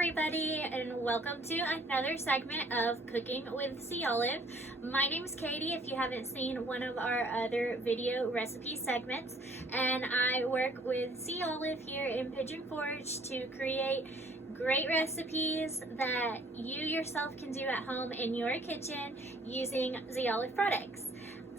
everybody, and welcome to another segment of Cooking with Sea Olive. My name is Katie, if you haven't seen one of our other video recipe segments, and I work with Sea Olive here in Pigeon Forge to create great recipes that you yourself can do at home in your kitchen using Sea Olive products.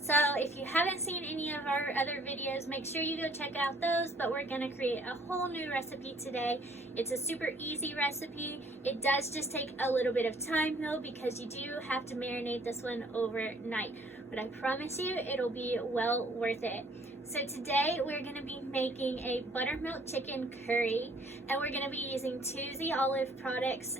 So if you haven't seen any of our other videos, make sure you go check out those, but we're going to create a whole new recipe today. It's a super easy recipe. It does just take a little bit of time though, because you do have to marinate this one overnight, but I promise you it'll be well worth it. So today we're going to be making a buttermilk chicken curry, and we're going to be using two Sea Olive products,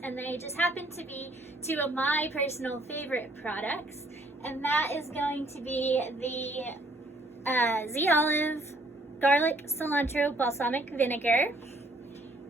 and they just happen to be two of my personal favorite products. And that is going to be the Sea Olive garlic cilantro balsamic vinegar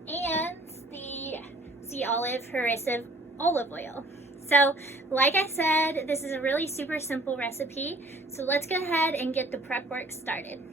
and the Sea Olive harissa olive oil. So like I said, this is a really super simple recipe. So let's go ahead and get the prep work started.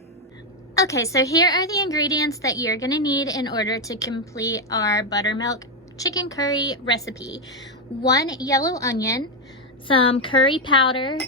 Okay, so here are the ingredients that you're gonna need in order to complete our buttermilk chicken curry recipe. 1 yellow onion, some curry powder,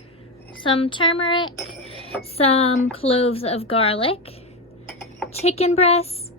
some turmeric, some cloves of garlic, chicken breasts,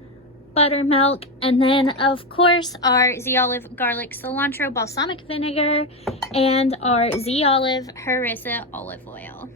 buttermilk, and then of course our Sea Olive garlic cilantro balsamic vinegar and our Sea Olive harissa olive oil.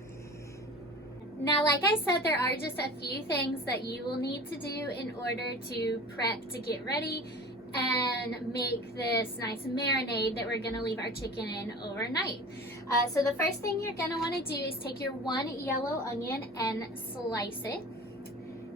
Now, like I said, there are just a few things that you will need to do in order to prep to get ready and make this nice marinade that we're gonna leave our chicken in overnight. So the first thing you're gonna wanna do is take your 1 yellow onion and slice it.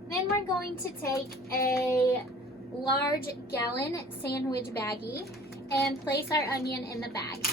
Then we're going to take a large gallon sandwich baggie and place our onion in the bag.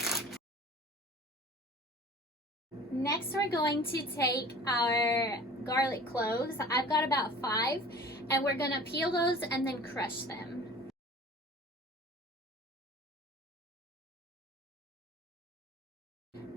Next, we're going to take our garlic cloves. I've got about 5, and we're gonna peel those and then crush them.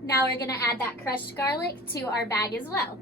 Now we're gonna add that crushed garlic to our bag as well.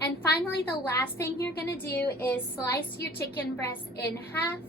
And finally, the last thing you're gonna do is slice your chicken breast in half,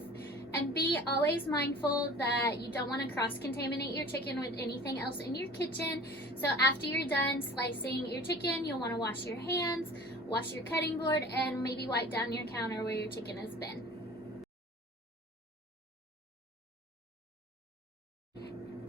and be always mindful that you don't wanna cross-contaminate your chicken with anything else in your kitchen. So after you're done slicing your chicken, you'll wanna wash your hands, wash your cutting board, and maybe wipe down your counter where your chicken has been.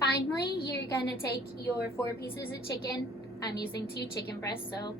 Finally, you're gonna take your 4 pieces of chicken. I'm using 2 chicken breasts, so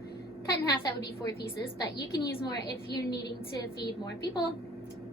cut in half, that would be 4 pieces, but you can use more if you're needing to feed more people.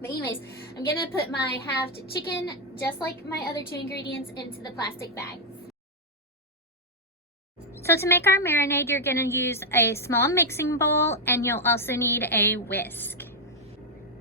But anyways, I'm gonna put my halved chicken, just like my other 2 ingredients, into the plastic bag. So to make our marinade, you're gonna use a small mixing bowl, and you'll also need a whisk.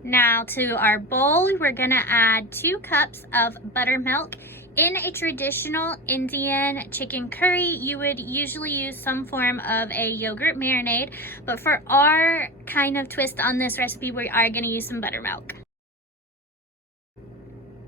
Now to our bowl, we're gonna add 2 cups of buttermilk. In a traditional Indian chicken curry, you would usually use some form of a yogurt marinade, but for our kind of twist on this recipe, we are gonna use some buttermilk.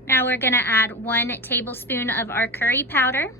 Now we're gonna add 1 tablespoon of our curry powder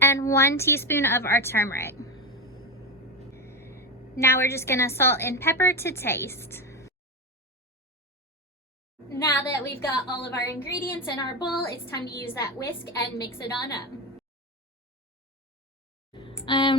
and 1 teaspoon of our turmeric. Now we're just gonna salt and pepper to taste. Now that we've got all of our ingredients in our bowl, it's time to use that whisk and mix it on up.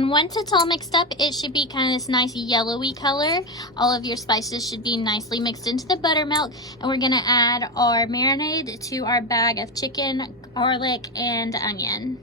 Once it's all mixed up, it should be kind of this nice yellowy color. All of your spices should be nicely mixed into the buttermilk, and we're gonna add our marinade to our bag of chicken, garlic, and onion.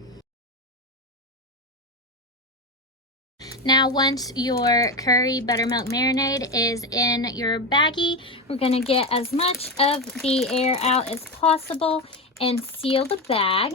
Now once your curry buttermilk marinade is in your baggie, we're gonna get as much of the air out as possible and seal the bag.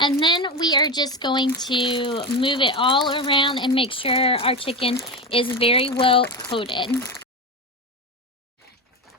And then we are just going to move it all around and make sure our chicken is very well coated.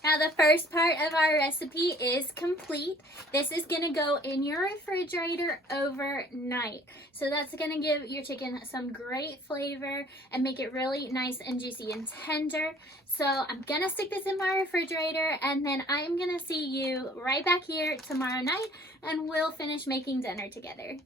Now the first part of our recipe is complete. This is gonna go in your refrigerator overnight. So that's gonna give your chicken some great flavor and make it really nice and juicy and tender. So I'm gonna stick this in my refrigerator, and then I'm gonna see you right back here tomorrow night, and we'll finish making dinner together.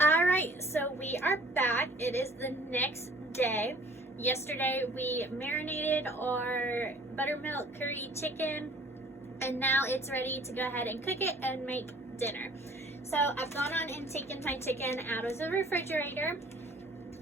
Alright, so we are back. It is the next day. Yesterday we marinated our buttermilk curry chicken, and now it's ready to go ahead and cook it and make dinner. So I've gone on and taken my chicken out of the refrigerator,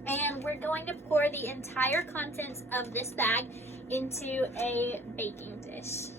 and we're going to pour the entire contents of this bag into a baking dish.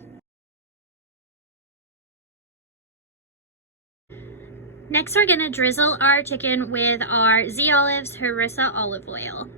Next, we're going to drizzle our chicken with our Z Olives harissa olive oil.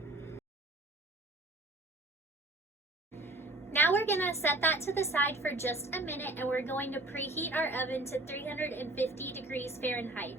Now we're going to set that to the side for just a minute, and we're going to preheat our oven to 350 degrees Fahrenheit.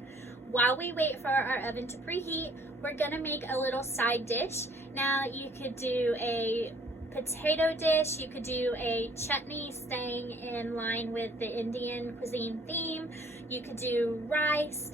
While we wait for our oven to preheat, we're going to make a little side dish. Now you could do a potato dish, you could do a chutney staying in line with the Indian cuisine theme, you could do rice,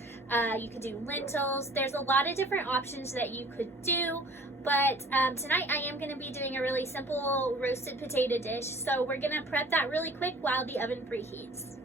you could do lentils. There's a lot of different options that you could do, but tonight I am going to be doing a really simple roasted potato dish, so we're going to prep that really quick while the oven preheats.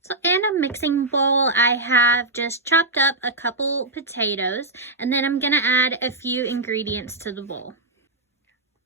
So in a mixing bowl, I have just chopped up a couple potatoes, and then I'm going to add a few ingredients to the bowl.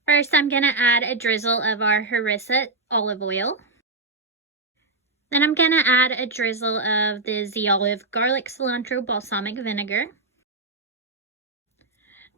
First, I'm going to add a drizzle of our harissa olive oil. Then I'm going to add a drizzle of the Z Olive garlic cilantro balsamic vinegar.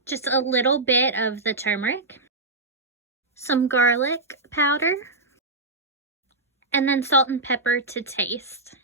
Just a little bit of the turmeric. Some garlic powder. And then salt and pepper to taste.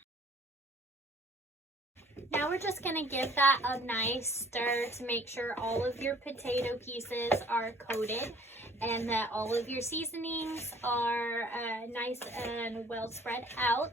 Now we're just going to give that a nice stir to make sure all of your potato pieces are coated and that all of your seasonings are nice and well spread out.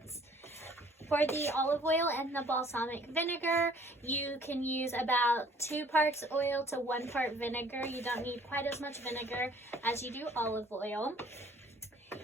For the olive oil and the balsamic vinegar, you can use about 2 parts oil to 1 part vinegar. You don't need quite as much vinegar as you do olive oil.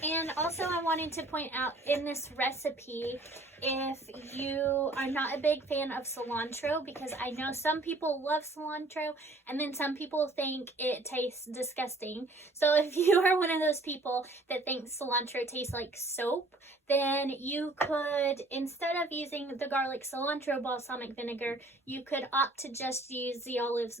And also I wanted to point out in this recipe, if you are not a big fan of cilantro, because I know some people love cilantro and then some people think it tastes disgusting. So if you are one of those people that thinks cilantro tastes like soap, then you could, instead of using the garlic cilantro balsamic vinegar, you could opt to just use the Olive's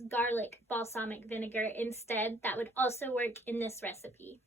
garlic balsamic vinegar instead. That would also work in this recipe.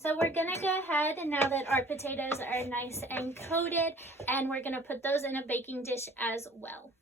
So we're going to go ahead, and now that our potatoes are nice and coated, and we're going to put those in a baking dish as well.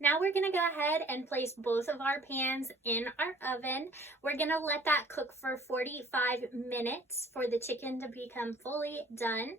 Now we're going to go ahead and place both of our pans in our oven. We're going to let that cook for 45 minutes for the chicken to become fully done.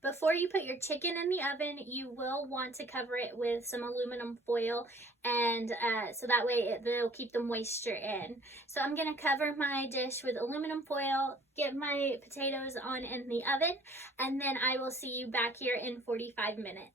Before you put your chicken in the oven, you will want to cover it with some aluminum foil, and so that way they'll keep the moisture in. So I'm going to cover my dish with aluminum foil, get my potatoes on in the oven, and then I will see you back here in 45 minutes.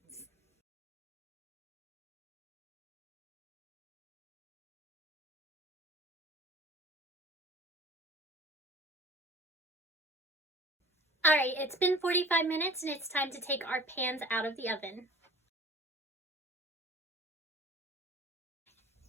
Alright, it's been 45 minutes and it's time to take our pans out of the oven.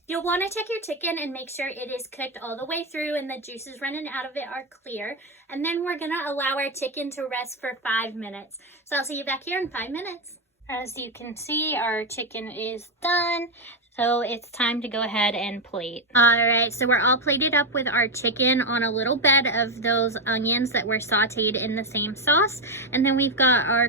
You'll want to check your chicken and make sure it is cooked all the way through and the juices running out of it are clear. And then we're going to allow our chicken to rest for 5 minutes. So I'll see you back here in 5 minutes. As you can see, our chicken is done. So it's time to go ahead and plate. Alright, so we're all plated up with our chicken on a little bed of those onions that were sauteed in the same sauce. And then we've got our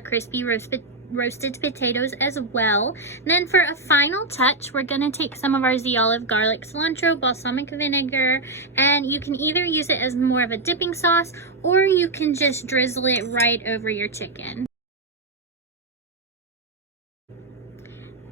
crispy roasted potatoes as well. And then for a final touch, we're going to take some of our Z Olive garlic cilantro balsamic vinegar, and you can either use it as more of a dipping sauce or you can just drizzle it right over your chicken.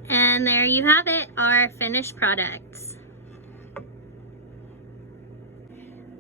And there you have it, our finished products.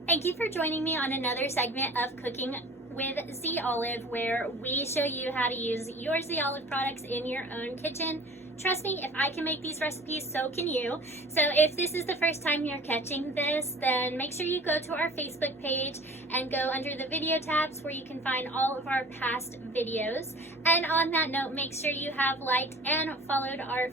Thank you for joining me on another segment of Cooking with Z Olive, where we show you how to use your Z Olive products in your own kitchen. Trust me, if I can make these recipes, so can you. So if this is the first time you're catching this, then make sure you go to our Facebook page and go under the video tabs where you can find all of our past videos. And on that note, make sure you have liked and followed our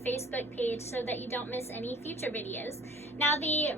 Facebook page so that you don't miss any future videos. Now the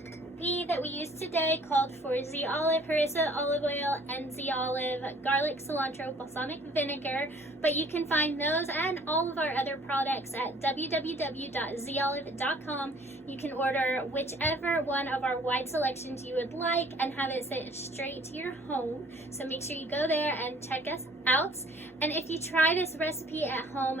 recipe that we used today called for Z olive, harissa olive oil, and Z olive garlic, cilantro, balsamic vinegar. But you can find those and all of our other products at www.zolive.com. You can order whichever one of our wide selections you would like and have it sent straight to your home. So make sure you go there and check us out. And if you try this recipe at home,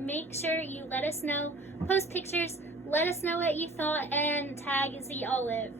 make sure you let us know, post pictures, let us know what you thought, and tag Z Olive.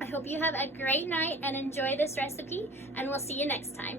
I hope you have a great night and enjoy this recipe, and we'll see you next time.